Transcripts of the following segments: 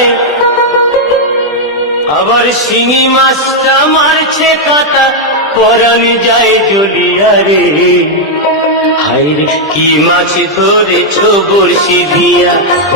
যায়, আবার শিঙি মাছটা মারছে কাঁটা, পরাণ যায় জ্বলিয়া রে। হায়রে কি মাছ ধরেছ বড়শি দিয়া,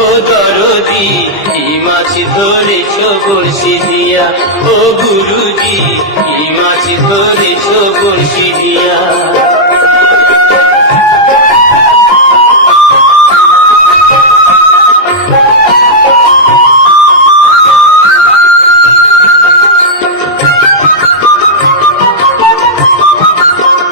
ও দরদি কি মাছ ধরেছ বড়শি দিয়া, ও গুরুজি কি মাছ ধরেছ বড়শি দিয়া।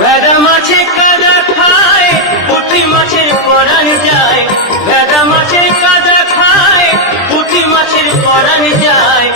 ভেদা মাছে কাদা খায়, পুঁটি মাছের পরাণ যায়, ভেদা মাছের কাদা খায়, পুঁটি মাছের পরাণ যায়।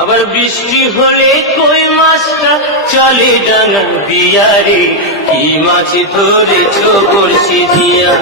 আবার বৃষ্টি হলে কই মাছটা চলে ডাঙা দিয়া রে। কি মাছ ধরেছ বড়শি দিয়া,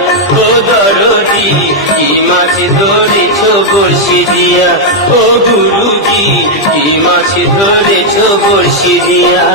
ও দরদি কি মাছ ধরেছ বড়শি দিয়া, ও গুরুজি কি মাছ ধরেছ বড়শি দিয়া।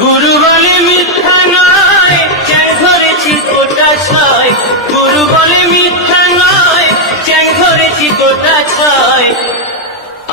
গুরু বলে মিথ্যা নয়, চ্যাং ধরেছি গোটা ছয়, গুরু বলে মিথ্যা নয়, চ্যাং ধরেছি গোটা ছয়।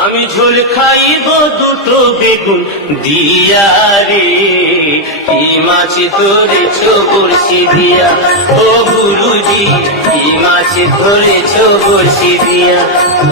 আমি ঝোল খাইব দুটো বেগুন দিয়া রে। কি মাছ ধরেছ বড়শি দিয়া, ও গুরুজি কি মাছ ধরেছ বড়শি দিয়া,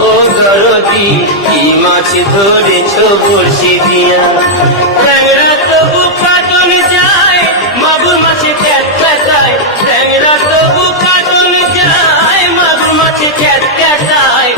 ও দরদি কি মাছ ধরেছ বড়শি দিয়া। ট্যাংরা তবু কাটন যায়, মাগুর মাছে ক্যাট ক্যাটায়, ট্যাংরা তবু কাটন যায়, মাগুর মাছে ক্যাট ক্যাটায়।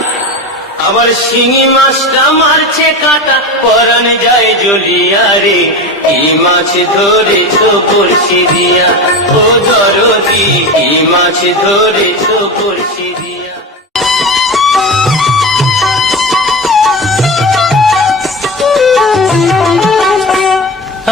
আবার শিঙি মাছটা মারছে কাঁটা, পরাণ যায় জ্বলিয়া রে। কি মাছ ধরেছ বড়শি দিয়া, ও দরদি কি মাছ ধরেছ বড়শি দিয়া।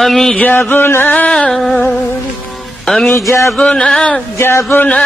আমি যাব না, আমি যাব না, যাব না,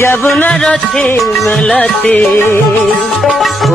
যাব না রথের মেলাতে,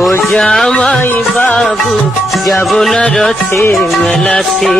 ও জামাই বাবু যাব না রথের মেলাতে।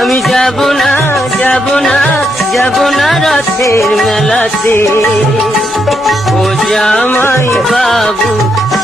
আমি যাব না, যাব না, যাব না রথের মেলাতে, ও জামাই বাবু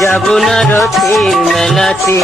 যাব না রথের মেলাতে।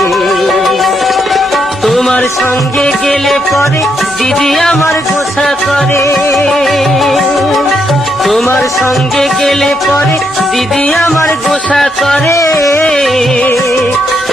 তোমার সঙ্গে গেলে পরে দিদি আমার গোসা করে, তোমার সঙ্গে গেলে পরে দিদি আমার গোসা করে।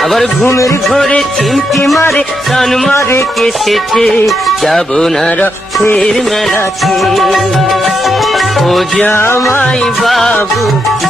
আবার ঘুমের ঘরে চিমটি মারে, টান মারে কেসেতে, যাব না রথের মেলাতে, ও জামাই বাবু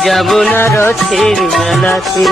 যাব না রথের মেলাতে।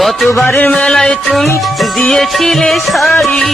গতবারের মেলায় তুমি দিয়েছিলে শাড়ি,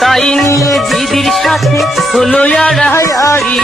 তাই নিয়ে দিদির সাথে হলো আড়াআড়ি।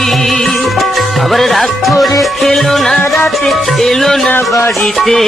আবার রাগ করে খেলো না রাতে, এলো না বাড়িতে,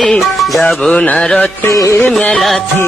যাব না রথের মেলাতে,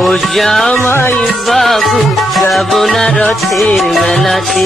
ও জামাই বাবু যাব না রথের মেলাতে।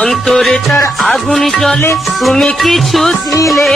অন্তরে তার আগুন জ্বলে, তুমি কিছু দিলে,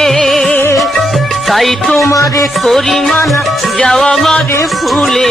তাই তোমারে করি মানা, যাওয়া মারে ফুলে।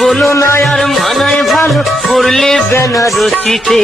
বলো না আর মানায় ভালো, করলে বেনারসিতে,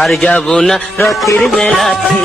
আর যাব না রথের মেলাতে,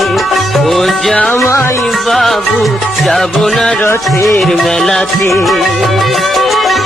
ও জামাই বাবু যাব না রথের মেলাতে।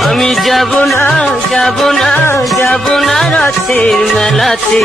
আমি যাব না, যাব না, যাব না রথের মেলাতে,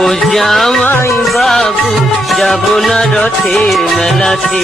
ও জামাই বাবু যাব না রথের মেলাতে।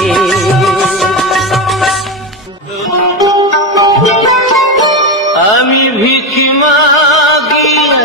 আমি ভিখি মাগিয়া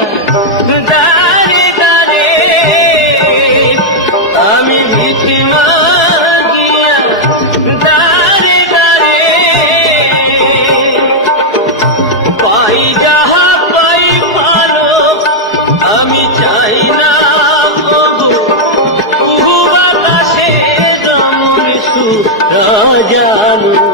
দাঁড়ে দাঁড়ে, আমি ভিখি মাগিয়া দাঁড়ে দাঁড়ে,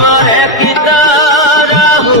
আমার এক তারাহু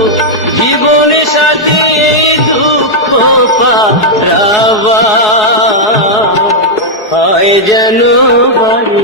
জীবনে সাথী এই দুঃখ পারাবা হয় যেন বাড়ি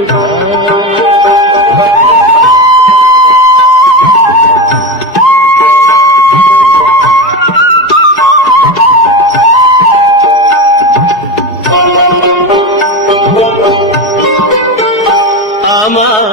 আমার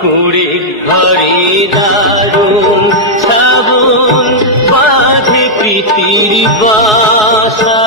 কুড়ির ঘরে দারুণ শ্রাবণ বাঁধে প্রীতির বাসা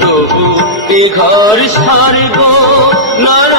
তবু এ ঘর স্বর্গ নর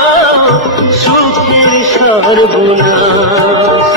সুখের সর্বনাশ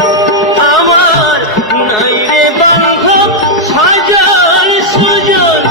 আমার নাই রে বান্ধব সজন সুজন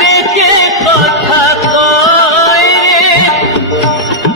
দেখে কথা কয়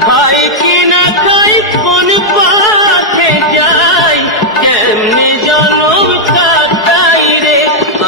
খাই কি না খাই কোন পথে যাই কেমনে জনম কাটাই রে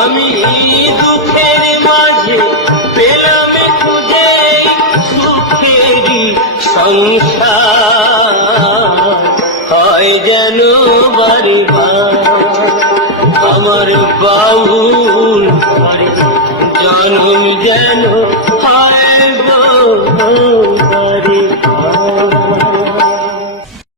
আমি দুঃখের মাঝে পেলাম খুঁজে সুখেরই সংসার হয় যেন বাড়ি আমার বাউল ঘরে জনম যেন হয় গো বাড়ি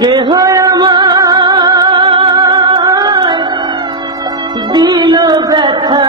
কেহ আমার দিল ব্যথা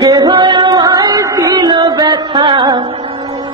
কেহ আমায় দিল ব্যথা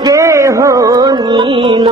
কেহ নিল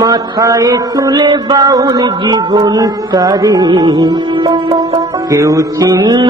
মাথায় তুলে বাউল জীবন তারে কেউ চিনল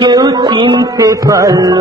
কেউ চিনতে পারল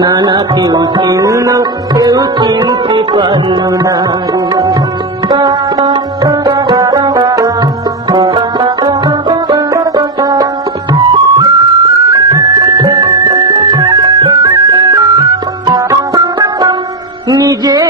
না না কেউ চিনল কেউ চিনতে পারল না নিজে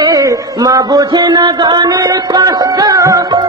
মা বোঝে না গানের কষ্ট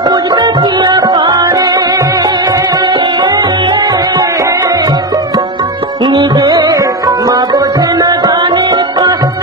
বুঝবে কি পারে নিজে মা বোঝে না গানের কষ্ট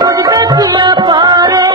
বুঝবে কি পারে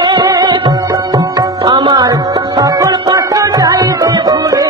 আমার সকল কষ্ট যাইবে ভুলে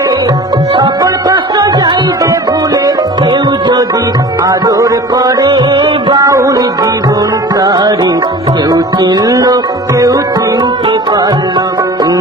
সকল কষ্ট যাইবে ভুলে কেউ যদি আদর করে বাউল জীবন তারে কেউ চিনল কেউ চিনতে পারল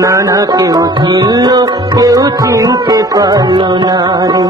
না না কেউ চিনল কেউ চিনতে পারল না রে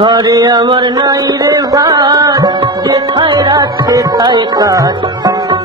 ঘরে আমার নাই রে ভাত যেথায় রাত সেথায় কাঠ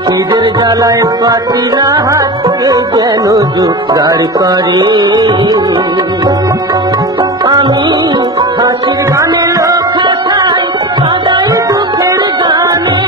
খিদের জ্বালায় পাটি না হাত যেন জোগাড় করে আমি হাসির গানে লোক হাসাই কাদাই দুঃখের গানে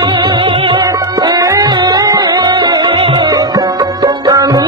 আমি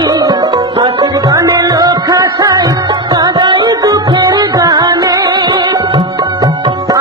হাসির গানে লোক হাসাই কাদাই দুঃখের গানে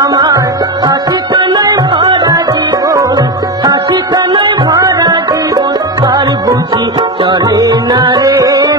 আমার হাসি কানায় ভরা জীবন হাসি কানায় ভরা জীবন আর বুঝি চলে না রে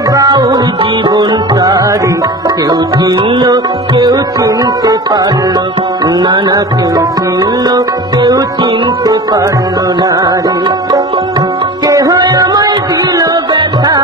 বাউল জীবন তারে কেউ চিনল কেউ চিনতে পারল না না কেউ চিনল কেউ চিনতে পারল না রে কেহ আমায় দিল ব্যথা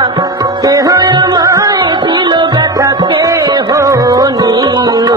কেহ আমায় দিল ব্যথা কেহ নিল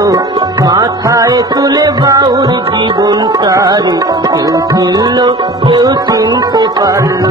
মাথায় তুলে বাউল জীবন তারে কেউ চিনল কেউ চিনতে পারল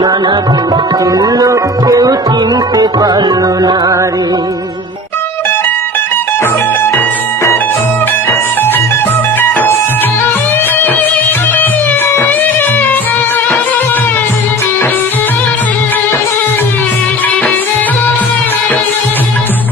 না না কেউ চিনল কেউ চিনতে পারল না রে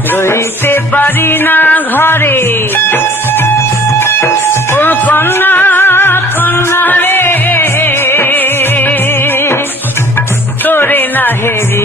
রইতে পারি না ঘরে ও কন্যা কন্যা রে তোরে না হেরি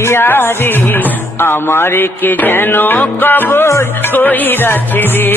আমারে কে যেন কবর কইরাছে রে,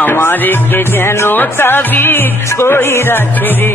আমারে কে যেন তাবিজ কইরাছে রে।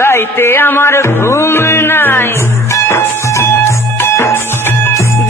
রাইতে আমার ঘুম নাই,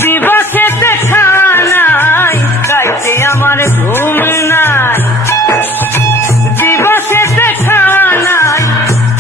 দিবসেতে খাওয়া নাই। রাইতে আমার ঘুম নাই, দিবসেতে খাওয়া নাই।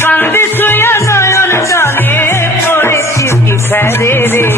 কান্দি শুয়া নয়ন জলে পড়েছি কি ফেরে রে,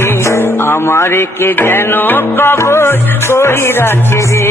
আমারে কে যেন কবর কইরাছে রে,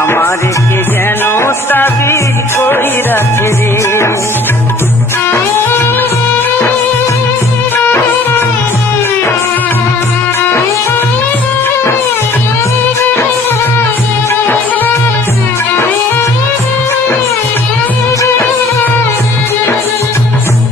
আমারে কে যেন তাবিজ কইরাছে রে।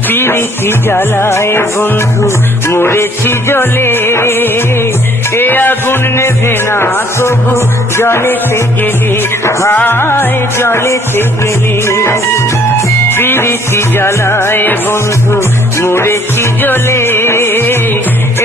পিরিতি জ্বালায় বন্ধু মরেছি জলে, এ আগুন নেভে না তবু জলেতে গেলে, হায় জলেতে গেলে। পিরিতি জ্বালায় বন্ধু মরেছি জলে,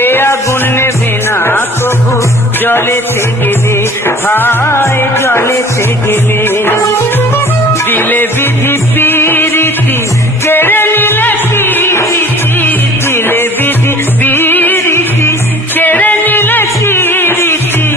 এ আগুন নেভে না তবু জলেতে গেলে, হায় জলেতে গেলে। দিলে বিধি পিরিতি কেড়ে নিলে পিরিতি, দিলে বিধি পিরিতি কেড়ে নিলে পিরিতি।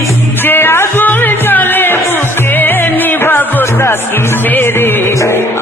যে আগুন জলে বুকে নিভাবো তাকি ছেড়ে,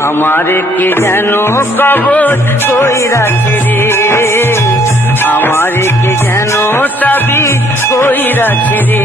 আমারে কে যেন কবর কইরাছে রে, আমারে কে যেন তাবিজ কইরাছে রে।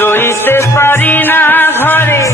রইতে পারি না ঘরে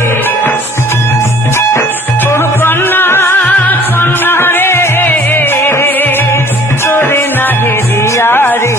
কন্যা কন্যা রে, তোরে না হেরিয়া রে,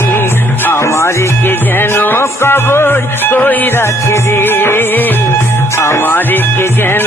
আমারে কে যেন কবর কইরাছে রে, আমারে কে যেন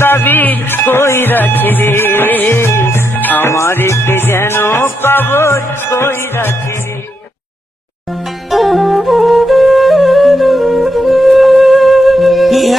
তাবিজ কইরাছে রে, আমারে কে যেন কবর কইরাছে রে।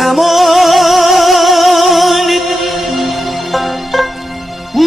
এমন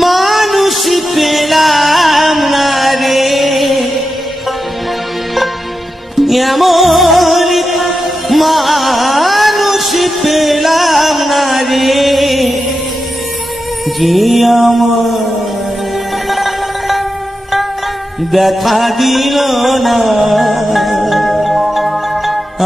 মানুষ পেলাম না রে, এমন মানুষ পেলাম না রে, যে আমার ব্যথা দিল না,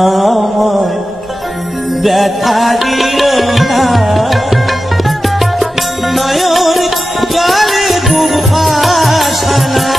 আমার ব্যথা দিল না। নয়ন জলে বুক ভাসানা,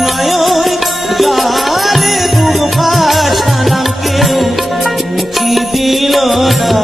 নয়ন জলে বুক ভাসানা, কেউ মুছি দিল না,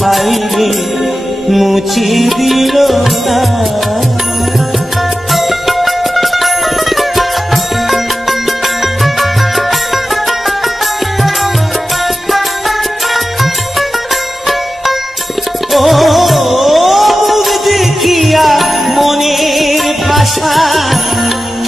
বাইরে মুছি দিল না।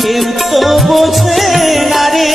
কেউ তো বোঝে না রে,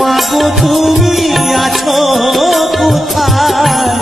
মাগো তুমি আছো কোথায়,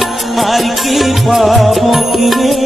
আর কি পাবো কিনে।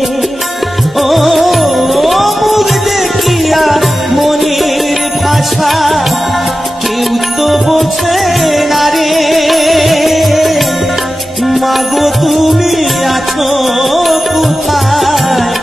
ও মুখ দেখিয়া মনের ভাষা কেউ তো বোঝে না রে, মাগো তুমি আছো কোথায়,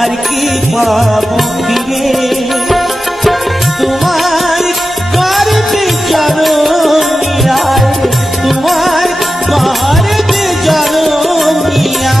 আর কি পাবো ফিরে। তোমার গর্বে জনমিয়া, তোমার গর্বে জনমিয়া,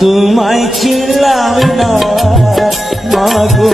তোমায় ছিলাম না মাগো,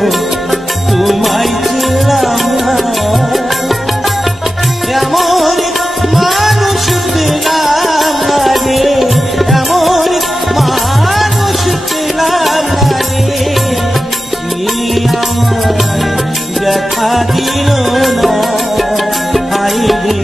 তোমায় ছিলাম না। এমন মানুষ পেলাম না রে, এমন মানুষ পেলাম না রে, আমার দেখা দিল না, হাইরে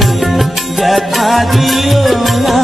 দেখা দিল না।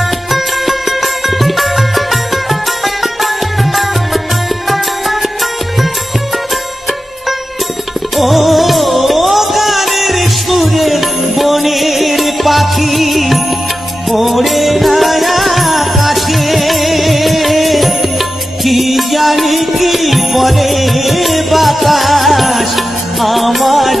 আমার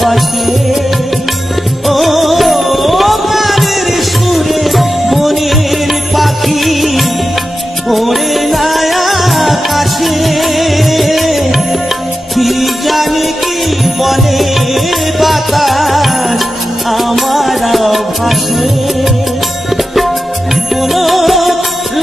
পাশে ও গানের সুরে মনের পাখি ওরে নায়া আকাশে কি জানি কি বলে বাতাস আমার ভাসে কোনো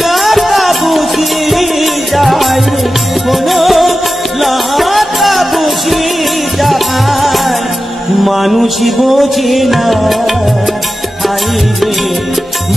লতা বুঝি যায় কোনো লতা বুঝি যায় মানুষ বোঝে না হাই রে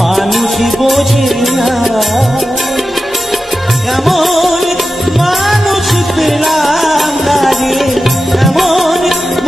মানুষ বোঝে না এমন মানুষ পেলাম না রে এমন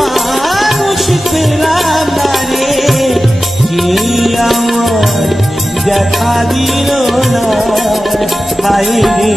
মানুষ পেলাম না রে যে আমার দেখা দিল না হাই রে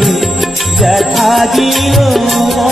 দেখা দিল না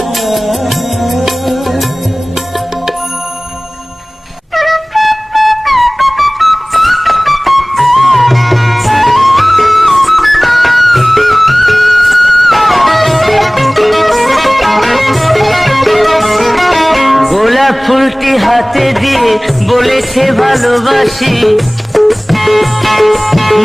গোলাপ ফুলটি হাতে দিয়ে বলেছে ভালোবাসি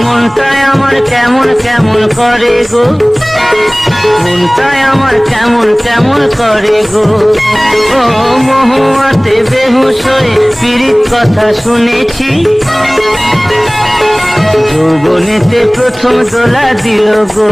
মনটায় আমার কেমন কেমন করে গো মনটায় আমার কেমন কেমন করে গো ও মহুয়াতে বেহুশ হয়ে পীড়িত কথা শুনেছি যৌবনেতে প্রথম দোলা দিল গো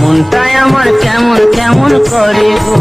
মনটায় আমার কেমন কেমন করে গো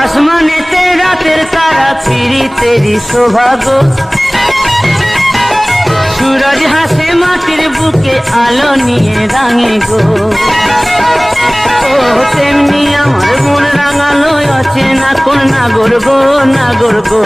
আসমানেতে রাতের তারা পীড়িতেরই সৌভাগ্য सूरज हासे माटिर बुके आलो निये रांगे गो ओ तेमनी आमार मन रांगालो अचेना कोन नागोर गो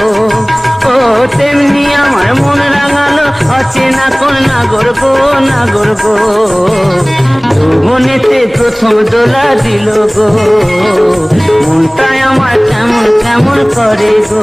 ओ तेमनी आमार मन रांगालो अचेना कोन नागोर गो যৌবনেতে প্রথম দোলা দিল গো মনটাই আমার কেমন কেমন করে গো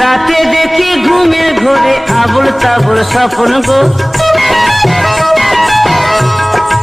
রাতে দেখি ঘুমের ঘোরে আবল তাবল স্বপ্ন গো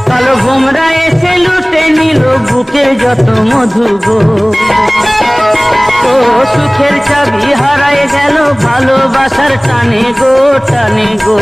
কালো ভোমরা এসে লুটে নিল বুকের যত মধু গো ও সুখের চাবি হারায় গেল ভালোবাসার টানে গো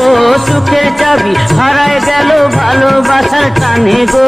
ও সুখের চাবি হারায় গেল ভালোবাসার টানে গো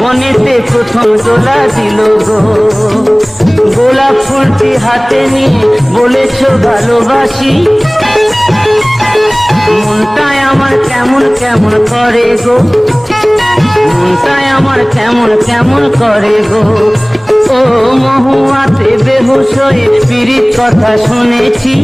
বনেতে প্রথম দোলা দিল গো গোলাপ ফুলটি হাতে নিয়ে বলেছ ভালোবাসি মনটায় আমার কেমন কেমন করে গো মনটায় আমার কেমন কেমন করে গো ও মহুয়াতে বেহুশ হয়ে পীড়িত কথা শুনেছি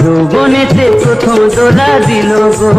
যৌবনেতে প্রথম দোলা দিল গো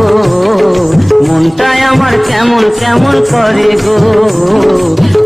মনটায় আমার কেমন কেমন করে গো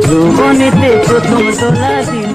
যৌবনেতে প্রথম দোলা দিল